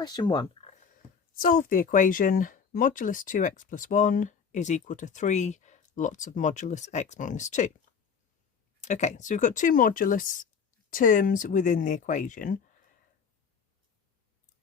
Question 1. Solve the equation modulus 2x plus 1 is equal to 3 lots of modulus x minus 2. Okay, so we've got two modulus terms within the equation.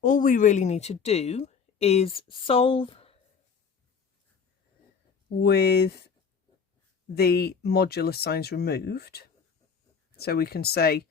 All we really need to do is solve with the modulus signs removed. So we can say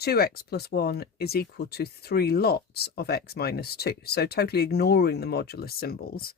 2x plus 1 is equal to 3 lots of x minus 2. So totally ignoring the modulus symbols.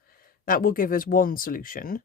That will give us one solution.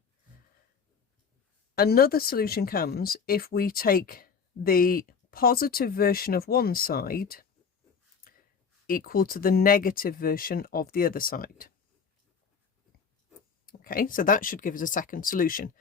Another solution comes if we take the positive version of one side equal to the negative version of the other side. Okay, so that should give us a second solution.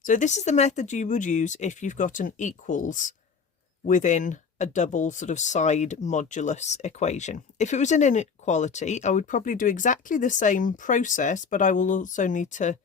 So this is the method you would use if you've got an equals within a double sort of side modulus equation. If it was an inequality, I would probably do exactly the same process, but I will also need to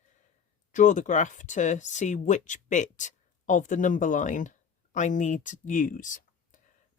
draw the graph to see which bit of the number line I need to use.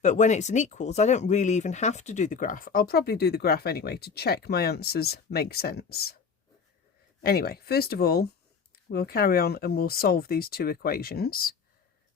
But when it's an equals, I don't really even have to do the graph. I'll probably do the graph anyway to check my answers make sense. Anyway, first of all, we'll carry on and we'll solve these two equations.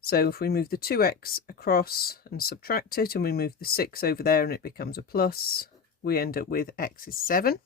So if we move the 2x across and subtract it, and we move the 6 over there and it becomes a plus, we end up with x is 7.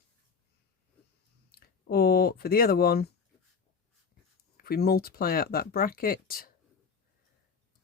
Or for the other one, if we multiply out that bracket,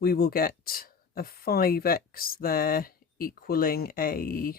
we will get a 5x there equaling a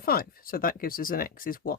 5. So that gives us an x is 1.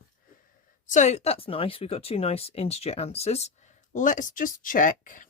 So that's nice. We've got two nice integer answers. Let's just check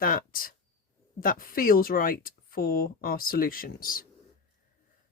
that that feels right for our solutions.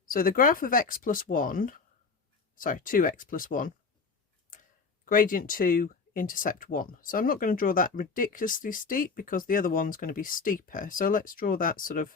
So the graph of x plus 1, sorry, 2x plus 1, gradient 2, intercept 1. So I'm not going to draw that ridiculously steep because the other one's going to be steeper. So let's draw that sort of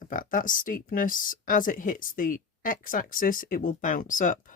about that steepness. As it hits the x-axis, it will bounce up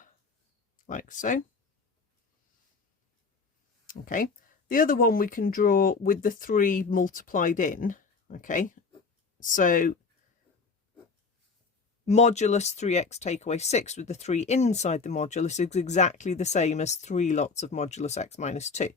like so. Okay. The other one we can draw with the 3 multiplied in. Okay. So modulus 3x take away 6 with the 3 inside the modulus is exactly the same as 3 lots of modulus x minus 2.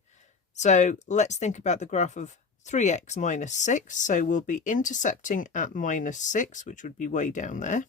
So let's think about the graph of 3x minus 6. So we'll be intercepting at minus 6, which would be way down there.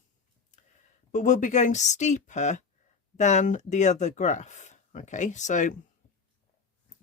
But we'll be going steeper than the other graph. Okay, so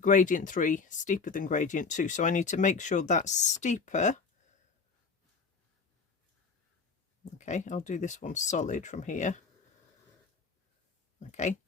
gradient 3 steeper than gradient 2. So I need to make sure that's steeper. Okay, I'll do this one solid from here. Okay,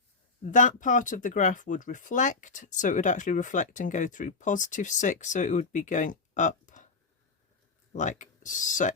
that part of the graph would reflect, so it would actually reflect and go through positive 6, so it would be going up like so.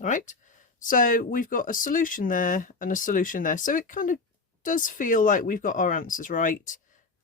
All right, so we've got a solution there and a solution there, so it kind of does feel like we've got our answers right.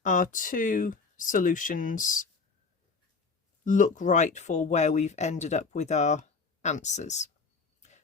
Our two solutions look right for where we've ended up with our answers.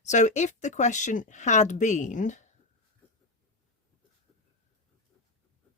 So if the question had been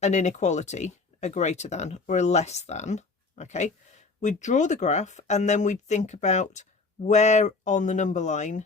an inequality, a greater than or a less than, okay, we'd draw the graph and then we'd think about where on the number line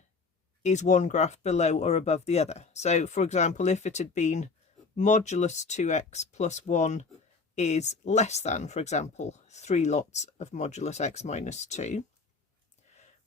is one graph below or above the other. So for example, if it had been modulus 2x plus 1 is less than, for example, 3 lots of modulus x minus 2,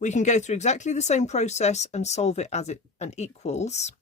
we can go through exactly the same process and solve it as an equals.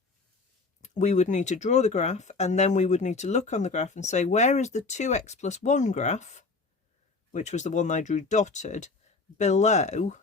We would need to draw the graph and then we would need to look on the graph and say, where is the 2x plus 1 graph, which was the one I drew dotted, below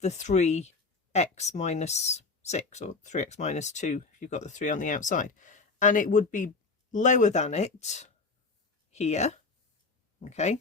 the 3x minus 6 or 3x minus 2 if you've got the 3 on the outside. And it would be lower than it here. Okay.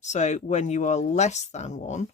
So when you are less than 1,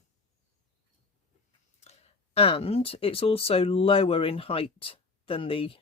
and it's also lower in height than the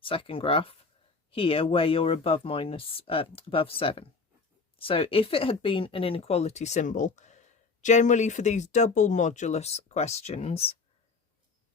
second graph here where you're above above 7. So if it had been an inequality symbol, generally for these double modulus questions,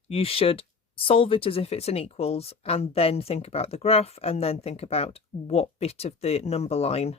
you should solve it as if it's an equals and then think about the graph and then think about what bit of the number line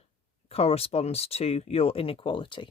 corresponds to your inequality.